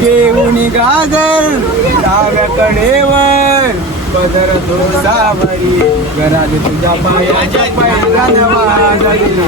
घेऊन गाजर डाव्या कडेवर पदर तो सावरी घरात तुझ्या पायाच्या पैजान वाजली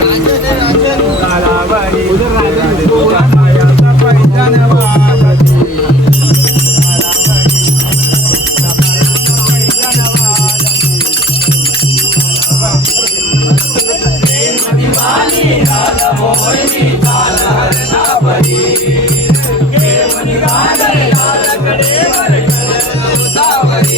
कालावरी घरात तुझ्या पायाचा पैजान वाजली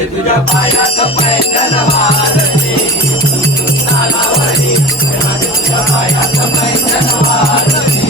तुझ्या पायात पैंजण वाजली कालावरी तुझ्या पायात पैंजण वाजली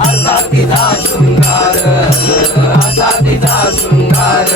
असा तिचा शृंगार असा तिचा शृंगार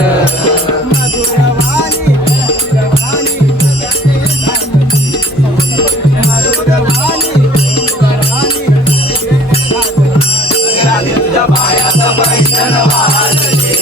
तुझ्या पायात पैंजण वाजली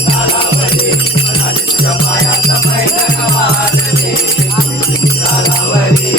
कालावरी तुझ्या पायात पैंजण वाजली कालावरी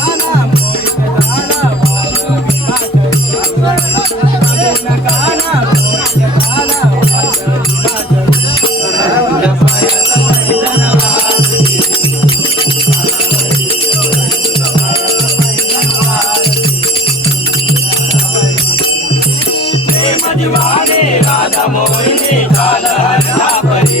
राधा मोहिनी काल हरणापरी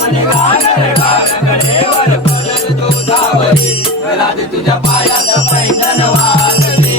मनी घागर कडेवर पदर तो सावरी राधे तुझ्या पायात पैंजण वाजली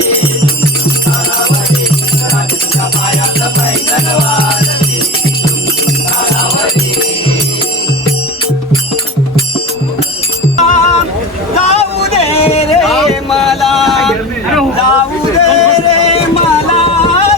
कालावरी राधे तुझ्या पायात पैंजण वाजली कालावरी जाऊ दे रे मला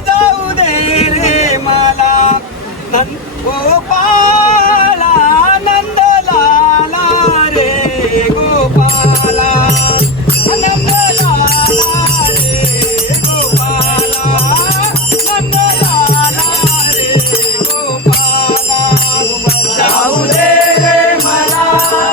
जाऊ दे रे मला गोपाला नंदलाला रे गोपाला नंदलाला रे गोपाला नंदलाला रे गोपाला जाऊ दे रे मला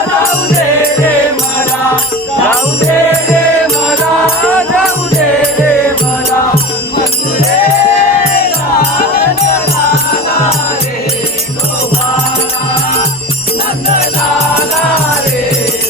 जाऊ दे रे मला जाऊ दे रे मला जाऊ दे रे मला मथुरेला नंदलाला रे नंदलाला रे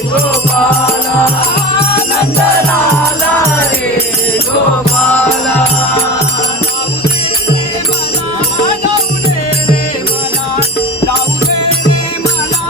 गोपाला नंदलाला रे गोपाला जाऊ दे रे मला जाऊ दे रे मला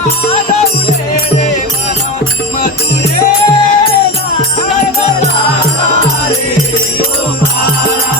जाऊ दे रे मला मथुरेला नंदलाला रे गोपाला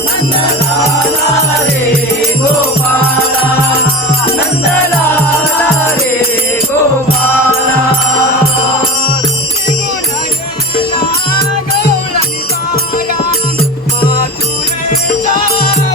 नंदलाला रे गोपाला नंदलाला रे गोपाला गौरणी तारा मथुरेच्या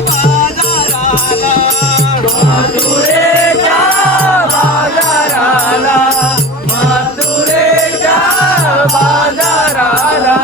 बाजाराला मथुरेच्या बाजाराला मथुरेच्या बाजाराला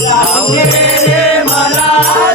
जाऊ दे रे मला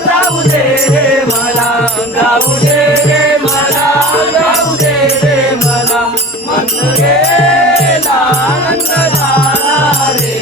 जाऊ दे रे मला जाऊ दे रे मला जाऊ दे रे मला मथुरेला नंदलाला रे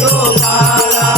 गोपाला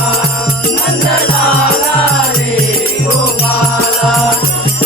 नंदलाला रे गोपाला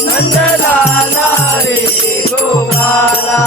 नंदलाला रे गोपाला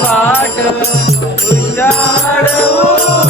वाट तुझ्या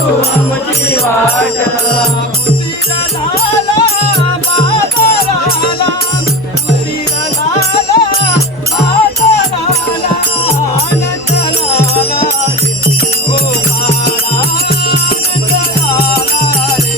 आमची वाट उशीर झाला बाजाराला उशीर झाला बाजाराला आनंद झाला रे गोपाळा आनंद झाला रे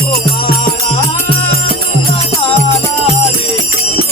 गोपाळा आनंद झाला रे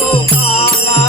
गोपाळा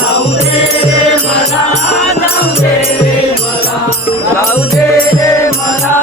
जाऊ दे रे मला जाऊ दे रे मला जाऊ दे रे मला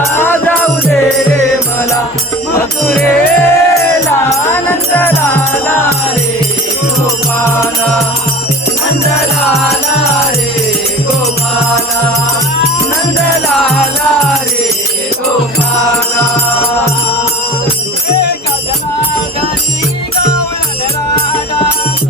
जाऊ दे रे मला मथुरेला आनंद झाला रे गोपाला नंद झाला रे गोपाला नंद झाला रे गोपाला एका जनार्दनी गवळण राधा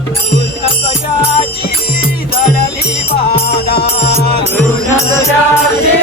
कृष्ण सयाची दडली बाधा कृष्ण सयाची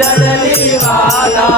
दडली बाधा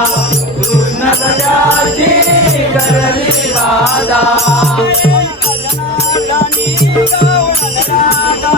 कृष्ण सयाची दडली बाधा एका जनार्दनी गवळण राधा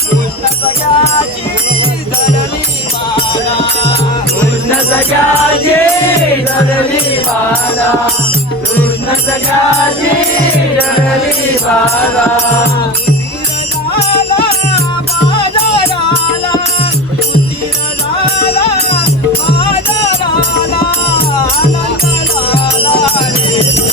कृष्ण सयाची दडली बाधा कृष्ण सयाची दडली बाधा कृष्ण सयाची दडली बाधा